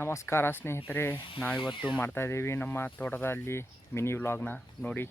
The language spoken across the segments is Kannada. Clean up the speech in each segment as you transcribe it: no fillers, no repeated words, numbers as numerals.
ನಮಸ್ಕಾರ ಸ್ನೇಹಿತರೆ, ನಾವಿವತ್ತು ಮಾಡ್ತಾಯಿದ್ದೀವಿ ನಮ್ಮ ತೋಟದಲ್ಲಿ ಮಿನಿ ವ್ಲಾಗ್ನ. ನೋಡಿ,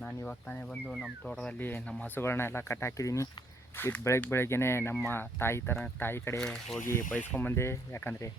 ನಾನು ಇವಾಗ ತಾನೇ ಬಂದು ನಮ್ಮ ತೋಟದಲ್ಲಿ ನಮ್ಮ ಹಸುಗಳನ್ನೆಲ್ಲ ಕಟ್ಟಾಕಿದ್ದೀನಿ. ಇದು ಬೆಳಗ್ಗೆನೇ ನಮ್ಮ ತಾಯಿ ಕಡೆ ಹೋಗಿ ಬೈಸ್ಕೊಂಬಂದೆ. ಯಾಕಂದರೆ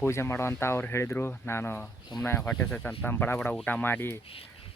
ಪೂಜೆ ಮಾಡುವಂತ ಅವ್ರು ಹೇಳಿದರು. ನಾನು ಸುಮ್ಮನೆ ಹೊಟ್ಟೆ ಸೈತಂತ ಬಡ ಊಟ ಮಾಡಿ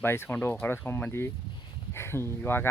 ಬೈಸ್ಕೊಂಡು ಹೊರಸ್ಕೊಂಬಂದ್ವಿ. ಇವಾಗ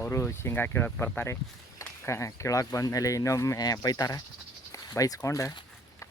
ಅವರು ಶೇಂಗಾ ಕೀಳಕ್ಕೆ ಬರ್ತಾರೆ. ಕೀಳಕ್ಕೆ ಬಂದಮೇಲೆ ಇನ್ನೊಮ್ಮೆ ಬೈಸ್ಕೊಂಡು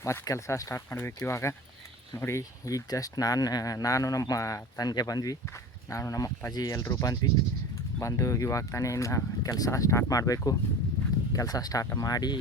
ಮತ್ತು ಕೆಲಸ ಸ್ಟಾರ್ಟ್ ಮಾಡಬೇಕು. ಇವಾಗ ನೋಡಿ, ಈಗ ಜಸ್ಟ್ ನಾನು ನಮ್ಮ ತಂದೆ ಬಂದ್ವಿ. ನಾನು ನಮ್ಮ ಅಪ್ಪಾಜಿ ಎಲ್ಲರೂ ಬಂದು ಇವಾಗ ತಾನೇ ಇನ್ನು ಕೆಲಸ ಸ್ಟಾರ್ಟ್ ಮಾಡಬೇಕು. ಕೆಲಸ ಸ್ಟಾರ್ಟ್ ಮಾಡಿ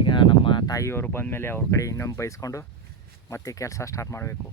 ಈಗ ನಮ್ಮ ತಾಯಿಯವರು ಬಂದಮೇಲೆ ಅವ್ರ ಕಡೆ ಇನ್ನೊಮ್ಮೆ ಬೈಸ್ಕೊಂಡು ಮತ್ತೆ ಕೆಲಸ ಸ್ಟಾರ್ಟ್ ಮಾಡಬೇಕು.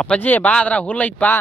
ಅಪ್ಪಾಜಿ ಬಾ, ಅದ್ರ ಹುಲ್ಲೈತ್ಪಾ.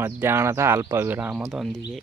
ಮಧ್ಯಾಹ್ನದ ಅಲ್ಪ ವಿರಾಮದೊಂದಿಗೆ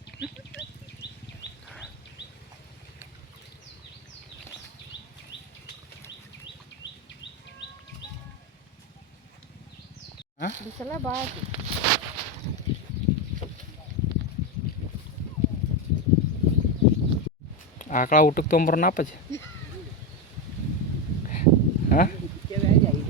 ಆಕಳ ಊಟಕ್ಕೆ ತೊಗೊಂಬರೋಣ ಅಪ್ಪಾಜಿ.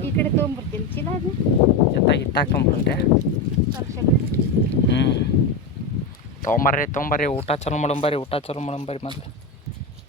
ಈ ಕಡೆ ತೊಗೊಂಬರ್ತೀನಿ, ಚೀಲ ಅದು ಇತ್ತಾಗ ತೊಗೊಂಬರ್ರೆ. ತೊಗೊಂಬರ್ರಿ ಊಟ ಚಲೋ ಮಾಡಂಬರ್ರಿ. ಮೊದಲು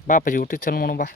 ಬಾ ಅಪ್ಪಾಜಿ, ಊಟ ಚಲೋ ಮಾಡೋಣ ಬಾ.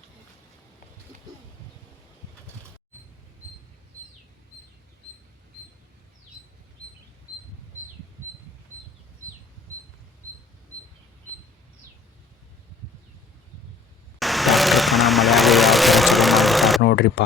ಮಲಯಾಳಿ ಯಾವ ಥರ ಚಲೋ ಮಾಡ್ತಾರೆ ನೋಡ್ರಿಪ್ಪ.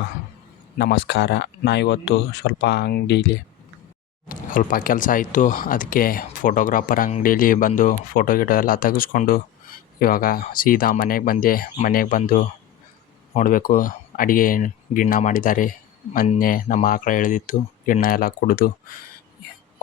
ನಮಸ್ಕಾರ. ನಾ ಇವತ್ತು ಸ್ವಲ್ಪ ಅಂಗಡೀಲಿ ಸ್ವಲ್ಪ ಕೆಲಸ ಇತ್ತು. ಅದಕ್ಕೆ ಫೋಟೋಗ್ರಾಫರ್ ಅಂಗಡೀಲಿ ಬಂದು ಫೋಟೋ ಎಲ್ಲ ತೆಗೆಸ್ಕೊಂಡು ಇವಾಗ ಸೀದಾ ಮನೆಗೆ ಬಂದು ನೋಡಬೇಕು. ಅಡುಗೆ ಗಿಣ್ಣ ಮಾಡಿದ್ದಾರೆ. ಮೊನ್ನೆ ನಮ್ಮ ಆಕಳ ಎಳೆದಿತ್ತು, ಗಿಣ್ಣ ಎಲ್ಲ ಕುಡಿದು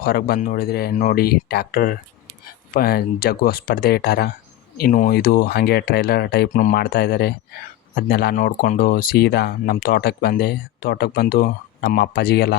ಹೊರಗೆ ಬಂದು ನೋಡಿ ಟ್ಯಾಕ್ಟರ್ ಜಗ್ಗುವ ಸ್ಪರ್ಧೆ ಇಟ್ಟಾರ. ಇನ್ನು ಇದು ಹಾಗೆ ಟ್ರೈಲರ್ ಟೈಪ್ನು ಮಾಡ್ತಾಯಿದ್ದಾರೆ. ಅದನ್ನೆಲ್ಲ ನೋಡಿಕೊಂಡು ಸೀದಾ ನಮ್ಮ ತೋಟಕ್ಕೆ ಬಂದು ನಮ್ಮ ಅಪ್ಪಾಜಿಗೆಲ್ಲ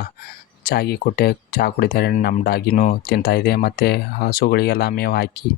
ಕೊಟ್ಟೆ. ಚಹಾ ಕುಡಿತಾರೆ. ನಮ್ಮ ಡಾಗಿನೂ ತಿಂತಾಯಿದೆ. ಮತ್ತು ಹಸುಗಳಿಗೆಲ್ಲ ಮೇವು ಹಾಕಿ.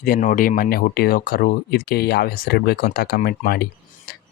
ಇದೇ ನೋಡಿ ಮೊನ್ನೆ ಹುಟ್ಟಿದ ಕರು. ಇದಕ್ಕೆ ಯಾವ ಹೆಸರು ಇಡಬೇಕು ಅಂತ ಕಮೆಂಟ್ ಮಾಡಿ.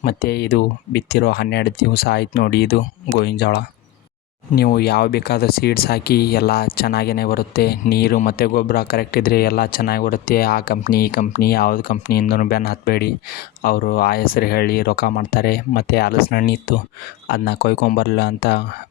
ಮತ್ತು ಇದು ಬಿತ್ತಿರೋ 12 ದಿವಸ ಆಯ್ತು ನೋಡಿ. ಇದು ಗೋವಿನ ಜೋಳ. ನೀವು ಯಾವ ಬೇಕಾದ ಸೀಡ್ಸ್ ಹಾಕಿ ಎಲ್ಲ ಚೆನ್ನಾಗೇ ಬರುತ್ತೆ. ನೀರು ಮತ್ತು ಗೊಬ್ಬರ ಕರೆಕ್ಟ್ ಇದ್ದರೆ ಎಲ್ಲ ಚೆನ್ನಾಗಿ ಬರುತ್ತೆ. ಆ ಕಂಪ್ನಿ ಈ ಕಂಪ್ನಿ ಯಾವುದು ಕಂಪ್ನಿಯಿಂದನೂ ಬೆನ್ನು ಹತ್ತಬೇಡಿ. ಅವರು ಆ ಹೆಸರು ಹೇಳಿ ರೊಕ್ಕ ಮಾಡ್ತಾರೆ. ಮತ್ತು ಹಲಸಿನಣ್ಣು ಇತ್ತು, ಅದನ್ನ ಕೊಯ್ಕೊಂಬರಲ್ಲ ಅಂತ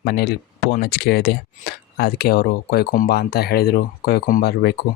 ಮನೇಲಿ ಫೋನ್ ಹಚ್ಚಿ ಕೇಳಿದೆ. ಅದಕ್ಕೆ ಅವರು ಕೊಯ್ಕೊಂಬ ಅಂತ ಹೇಳಿದರು. ಕೊಯ್ಕೊಂಬರಬೇಕು.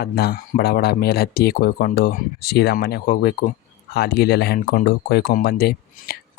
ಅದನ್ನ ಬಡ ಮೇಲೆ ಹತ್ತಿ ಕೊಯ್ಕೊಂಡು ಸೀದಾ ಮನೆಗೆ ಹೋಗಬೇಕು. ಹಾಲು ಹಿಂಡ್ಕೊಂಡು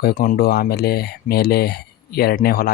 ಕೊಯ್ಕೊಂಡು ಆಮೇಲೆ ಮೇಲೆ 2ನೇ ಹೊಲ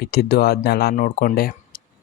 ಬಿತ್ತಿದ್ದು ಅದನ್ನೆಲ್ಲ ನೋಡಿಕೊಂಡೆ.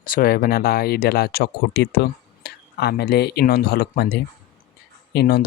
ಸೋಯಾಬೀನೆಲ್ಲ ಇದೆಲ್ಲ ಚೊಕ್ಕ ಹುಟ್ಟಿತ್ತು. ಆಮೇಲೆ ಇನ್ನೊಂದು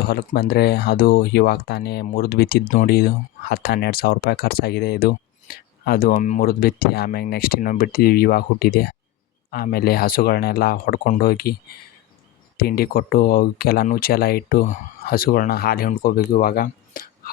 ಹೊಲಕ್ಕೆ ಬಂದರೆ ಅದು ಇವಾಗ ತಾನೇ ಮುರಿದು ಬಿತ್ತಿದ್ದು ನೋಡಿ. ಇದು 10-12 ಸಾವಿರ ರೂಪಾಯಿ ಖರ್ಚಾಗಿದೆ. ಅದು ಮುರಿದು ಬಿತ್ತಿ ಆಮೇಲೆ ನೆಕ್ಸ್ಟ್ ಇನ್ನೊಂದು ಬಿತ್ತಿದ್ವಿ, ಇವಾಗ ಹುಟ್ಟಿದೆ. ಆಮೇಲೆ ಹಸುಗಳನ್ನೆಲ್ಲ ಹೊಡ್ಕೊಂಡೋಗಿ ತಿಂಡಿ ಕೊಟ್ಟು ಅವಕ್ಕೆಲ್ಲ ನುಚ್ಚೆಲ್ಲ ಇಟ್ಟು ಹಸುಗಳನ್ನ ಹಾಲು ಹಿಂಡ್ಕೋಬೇಕು. ಇವಾಗ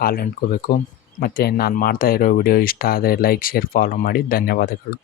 ಹಾಲು ಹಿಂಡ್ಕೋಬೇಕು. ಮತ್ತು ನಾನು ಮಾಡ್ತಾಯಿರೋ ವಿಡಿಯೋ ಇಷ್ಟ ಆದರೆ ಲೈಕ್, ಶೇರ್, ಫಾಲೋ ಮಾಡಿ. ಧನ್ಯವಾದಗಳು.